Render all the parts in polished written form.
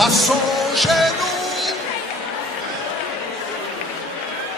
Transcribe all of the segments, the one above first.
à son genou,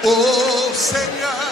ô Seigneur,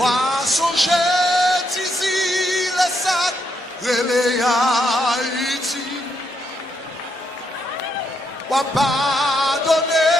à son genou, d'ici les sacs, les Haïti, à pardonner,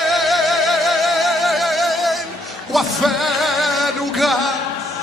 à faire nous grâce,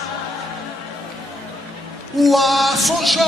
à son genou,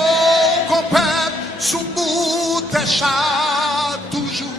qu'on perd sous bout de chat toujours.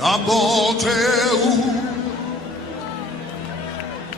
La bonté ou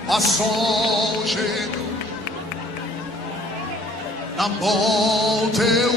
à son genou, la bonté ou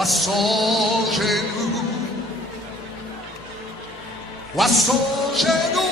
à son genou, à son genou,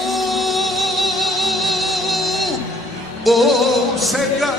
ô Seigneur,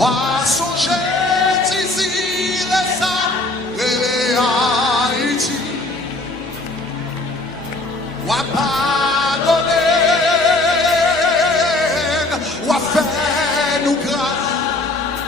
à son genou, ici les saints et les Haïti. Wa pardonner, wa faire nous grâce,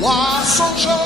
wa songer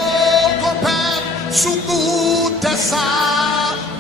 qu'on perd sous bout de ça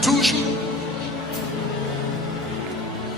toujours.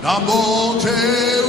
La bonté ou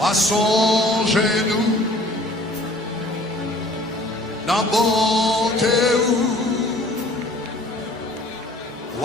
wa songer nous, la bonté ou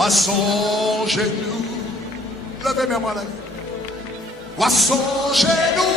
à son genou, levez mes mains là. À son genou,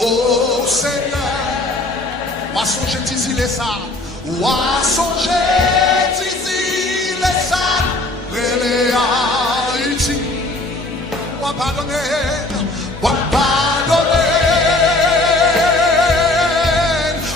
ô Seigneur, à son genou, dis-il les ça. À son genou, dis-il les ça. Les Haïti, à pardonner, à pardonner,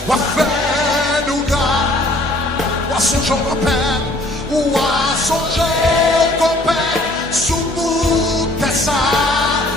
à faire nous grâce. À son jour qu'on perd, ou à son jour qu'on perd, sous bout de ça,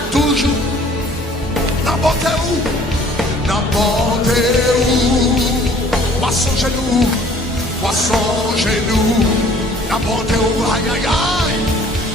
toujours. N'importe où, à son genou, à son genou, n'importe où, aïe aïe aïe,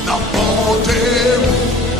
n'importe où,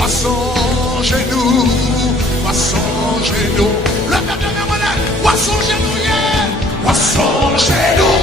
à son genou, à son genou, le père de la monnaie, ou à son genou, yeah, à son genou.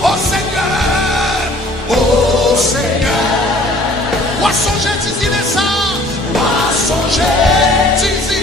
Oh Seigneur, oh Seigneur, wa songer d'ici les saints, wa songer d'ici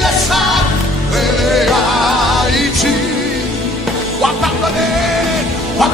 les saints, et Haïti, wa pardonner, wa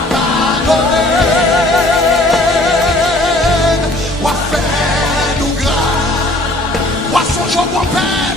faire nous grâce, wa songer qu'on perd,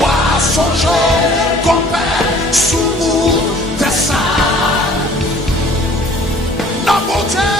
wa songer qu'on perd, sous bout de ça. La bonté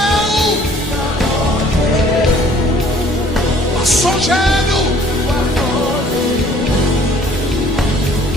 à son genou,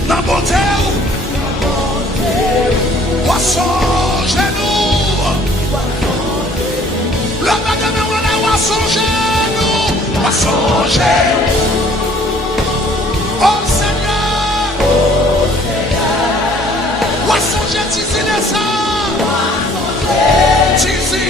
la bonté à son genou, le bagage à son genou, à son genou. Oh Seigneur, à son genou, d'ici les saints. D'ici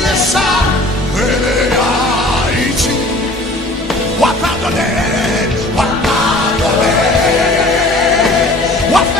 les saints et les Haïti, wa pardonner, wa faire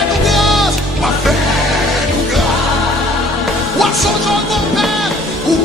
nous grâce, wa faire nous grâce, wa songer qu'on perd,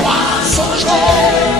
wa songer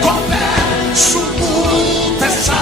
qu'on perd, sous bout de ça,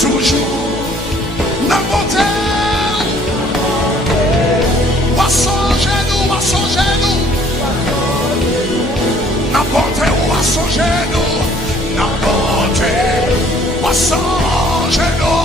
toujours, n'importe où, wa songer nous, wa songer nous. N'importe où à son genou, n'importe où à son genou.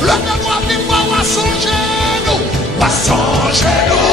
Le mémoire vivant à son genou, à son genou.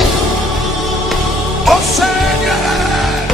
Oh Seigneur,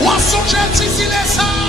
ou à son genou, ici les saints.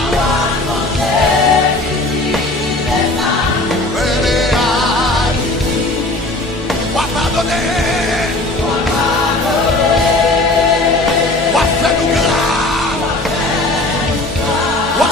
Ou à pardonner.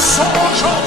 Son jour.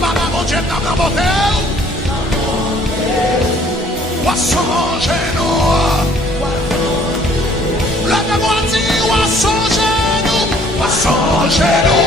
para mon Dieu, dans mon Dieu. Poisson genou. La mémoire dit poisson genou. Poisson genou.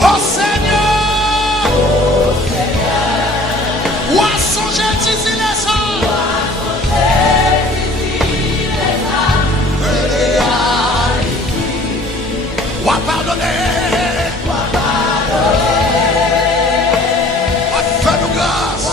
Oh Seigneur. Poisson genou, c'est les hommes. Wa pardonner, wa faire nous grâce,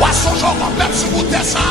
wa songer complète sous bout de ça,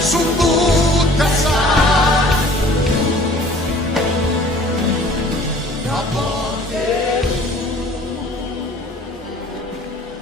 sous bout de ça.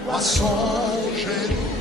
Wa songer nous,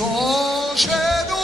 songez-nous,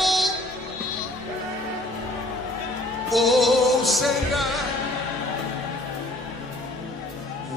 ô Seigneur,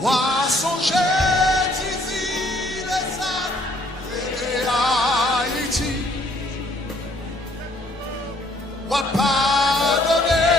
wa songer d'ici les âmes et Haïti, wa pardonner,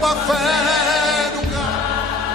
wa faire nous grâce,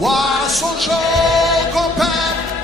wa songer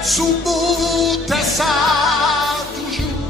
sous bout de ça toujours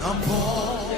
n'importe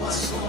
poisson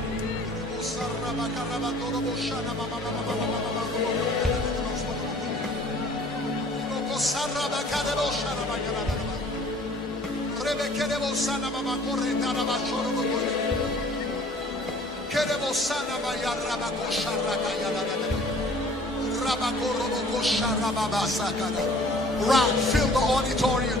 Rock, fill the auditorium.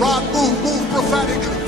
Rock, move prophetically.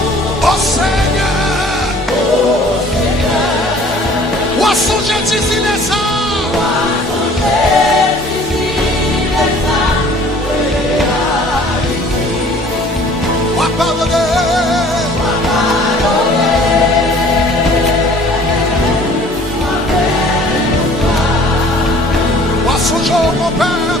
sonjou mon père,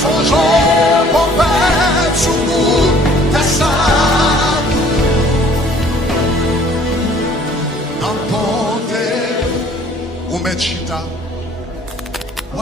sonjou mon père, sous bout de sa n'importe où met chita,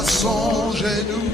sonjez nous,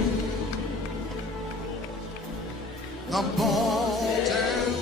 n'importe où,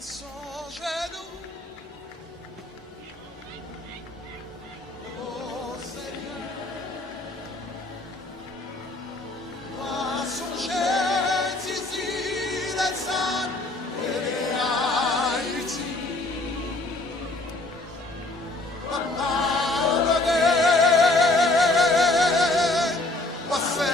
sonjez nous.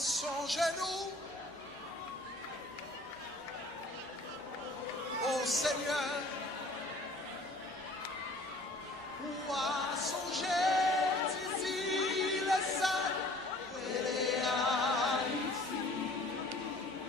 Songez-nous, ô Seigneur, ou à songer d'ici les salles et les Haïti.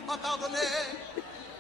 Pas pardonner,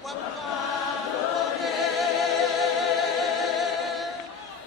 pas pardonner,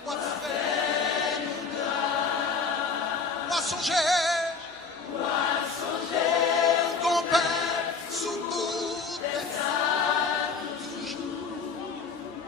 pas faire nous grâce, pas songer.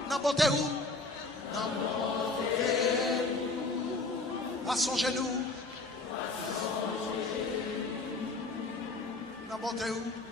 N'importe où, songez-nous, n'importe où.